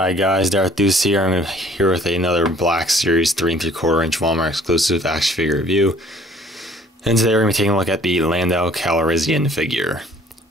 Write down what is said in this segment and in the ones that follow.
Hi guys, Darth Deuce here. I'm here with another Black Series 3 3/4 inch Walmart exclusive action figure review. And today we're going to be taking a look at the Lando Calrissian figure.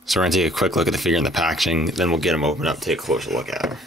So we're going to take a quick look at the figure and the packaging, then we'll get him open up, take a closer look at him.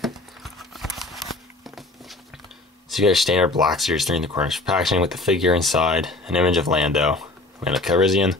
So you got your standard Black Series 3 3/4 inch packaging with the figure inside, an image of Lando Calrissian.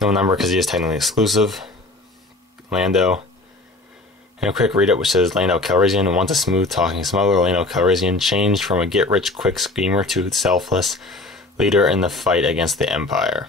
No number because he is technically exclusive. Lando. And a quick read-up which says, Lando Calrissian, once a smooth-talking smuggler, Lando Calrissian changed from a get-rich-quick schemer to selfless leader in the fight against the Empire.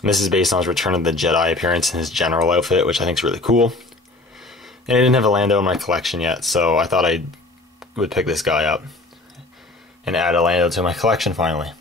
And this is based on his Return of the Jedi appearance in his general outfit, which I think is really cool. And I didn't have a Lando in my collection yet, so I thought I would pick this guy up and add a Lando to my collection finally.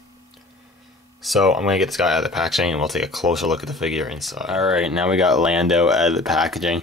So I'm going to get this guy out of the packaging and we'll take a closer look at the figure inside. Alright, now we got Lando out of the packaging.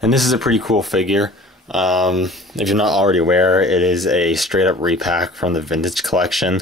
And this is a pretty cool figure. If you're not already aware, it is a straight up repack from the Vintage Collection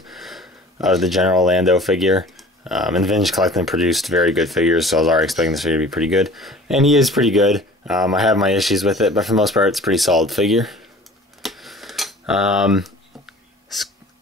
of the General Lando figure. And the Vintage Collection produced very good figures, so I was already expecting this figure to be pretty good. And he is pretty good. I have my issues with it, but for the most part it's a pretty solid figure.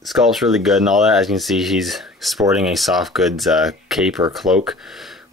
Sculpt's really good and all that. As you can see, he's sporting a soft goods cape or cloak,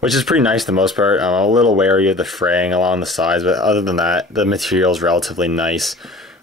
which is pretty nice for the most part. I'm a little wary of the fraying along the sides, but other than that, the material is relatively nice.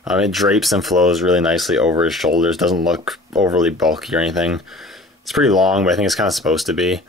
It drapes and flows really nicely over his shoulders. Doesn't look overly bulky or anything. It's pretty long, but I think it's kind of supposed to be.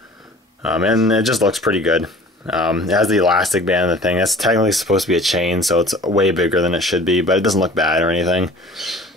And it just looks pretty good. It has the elastic band and the thing. That's technically supposed to be a chain, so it's way bigger than it should be, but it doesn't look bad or anything.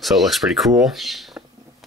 So it looks pretty cool.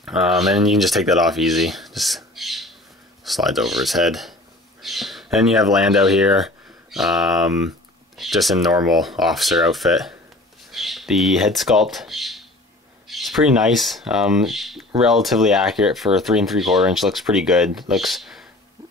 And you can just take that off easy. Just slides over his head. And you have Lando here, just in normal officer outfit. The head sculpt is pretty nice, relatively accurate for a 3 3/4 inch. Looks pretty good. Looks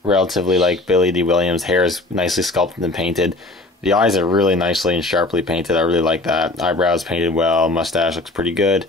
relatively like Billy D. Williams. Hair is nicely sculpted and painted. The eyes are really nicely and sharply painted. I really like that. Eyebrows painted well. Mustache looks pretty good.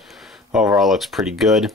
Overall looks pretty good.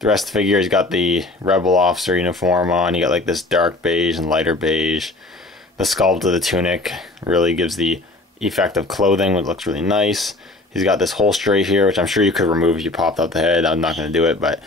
The rest of the figure, he's got the Rebel officer uniform on. You got like this dark beige and lighter beige. The sculpt of the tunic really gives the effect of clothing, which looks really nice. He's got this holster right here, which I'm sure you could remove if you popped out the head. I'm not going to do it, but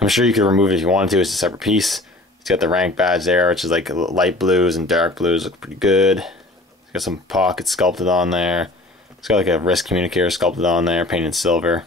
I'm sure you could remove it if you wanted to. It's a separate piece. He's got the rank badge there, which is like light blues and dark blues. Look pretty good. He's got some pockets sculpted on there. He's got like a wrist communicator sculpted on there, painted silver.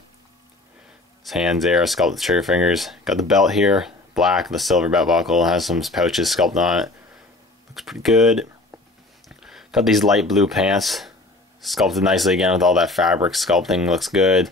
His hands there, sculpted trigger fingers. Got the belt here, black, the silver belt buckle, has some pouches sculpted on it. Looks pretty good. Got these light blue pants, sculpted nicely again with all that fabric sculpting, looks good.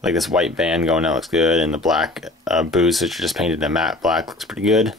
Like this white band going out looks good, and the black boots, which are just painted in matte black, looks pretty good.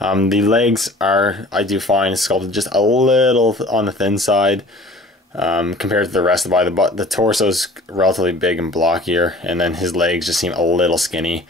The legs are, I do find, sculpted just a little on the thin side. Compared to the rest of the body, the torso is relatively big and blockier, and then his legs just seem a little skinny.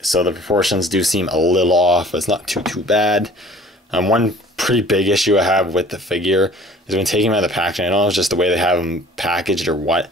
So the proportions do seem a little off. It's not too bad. One pretty big issue I have with the figure is when taking him out of the packaging. I don't know if it's just the way they have him packaged or what,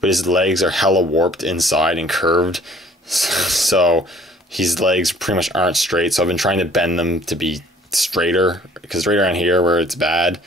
but his legs are hella warped inside and curved. So his legs pretty much aren't straight. So I've been trying to bend them to be straighter, because right around here where it's bad.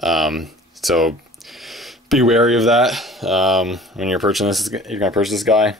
So be wary of that when you're purchasing this. You're gonna purchase this guy,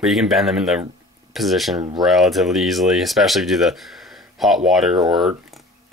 but you can bend them in the position relatively easily, especially if you do the hot water or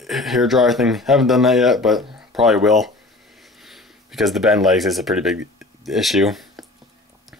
hair dryer thing. Haven't done that yet, but probably will, because the bend legs is a pretty big issue.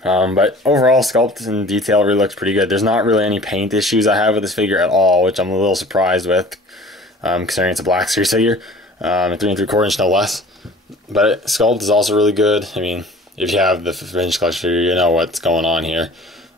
But overall, sculpt and detail really looks pretty good. There's not really any paint issues I have with this figure at all, which I'm a little surprised with, considering it's a Black Series figure, a 3 3/4 inch no less. But sculpt is also really good. I mean, if you have the Vintage Collection figure, you know what's going on here.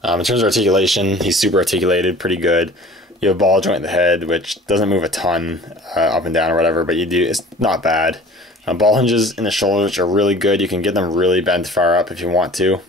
In terms of articulation, he's super articulated, pretty good. You have a ball joint in the head, which doesn't move a ton up and down or whatever, but you do. It's not bad. Ball hinges in the shoulders are really good. You can get them really bent far up if you want to.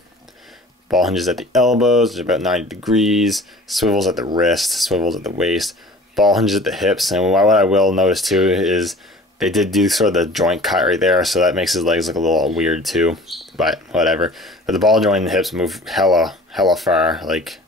Ball hinges at the elbows, which are about 90 degrees. Swivels at the wrist, swivels at the waist. Ball hinges at the hips. And what I will notice too is they did do sort of the joint cut right there, so that makes his legs look a little weird too, but whatever. But the ball joint and the hips move hella far, like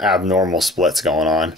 abnormal splits going on.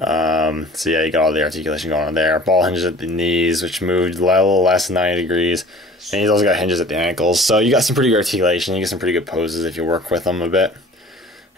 So yeah, you got all the articulation going on there. Ball hinges at the knees, which moved a little less than 90 degrees. And he's also got hinges at the ankles. So you got some pretty good articulation. You get some pretty good poses if you work with them a bit.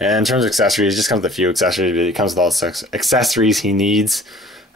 And in terms of accessories, it just comes with a few accessories, but it comes with all the accessories he needs.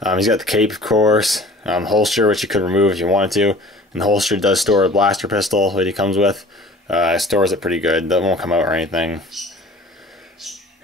He's got the cape, of course, holster, which you could remove if you wanted to. And the holster does store a blaster pistol that he comes with. It stores it pretty good. That won't come out or anything.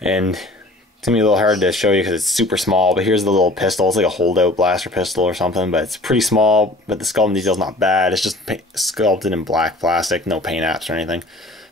And it's going to be a little hard to show you because it's super small, but here's the little pistol. It's like a holdout blaster pistol or something, but it's pretty small, but the sculpting detail's not bad. It's just sculpted in black plastic, no paint apps or anything.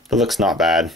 But it looks not bad.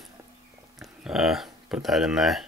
Put that in there.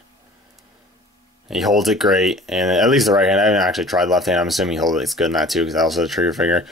He holds it great, and at least the right hand. I haven't actually tried left hand. I'm assuming he holds it's good in that too, because that also has a trigger finger.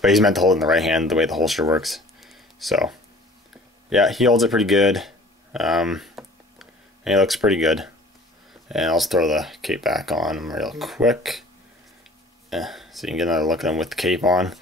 But he's meant to hold it in the right hand the way the holster works. So, yeah, he holds it pretty good. And he looks pretty good. And I'll just throw the cape back on him real quick. So you can get another look at him with the cape on.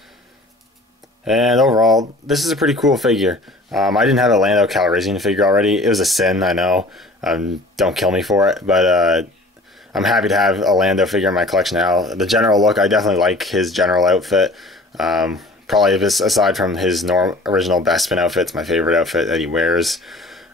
And overall, this is a pretty cool figure. I didn't have a Lando Calrissian figure already. It was a sin, I know. Don't kill me for it. But I'm happy to have a Lando figure in my collection now. The general look, I definitely like his general outfit. Probably aside from his original Bespin outfit, it's my favorite outfit that he wears.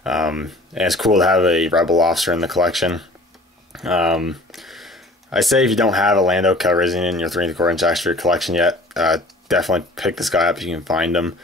And it's cool to have a Rebel officer in the collection. I say if you don't have a Lando Calrissian in your 3 1/4 inch action figure collection yet, definitely pick this guy up if you can find him.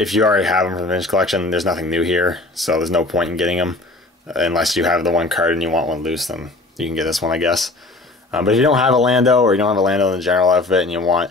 If you already have him from the vintage collection, there's nothing new here, so there's no point in getting him unless you have the one card and you want one loose. Then you can get this one, I guess. But if you don't have a Lando, or you don't have a Lando in the general outfit and you want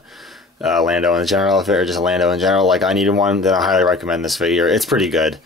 Lando in the general outfit, or just a Lando in general, like I needed one, then I highly recommend this figure. It's pretty good.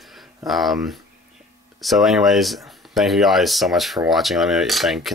So anyways, thank you guys so much for watching. Let me know what you think,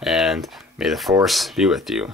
and may the Force be with you.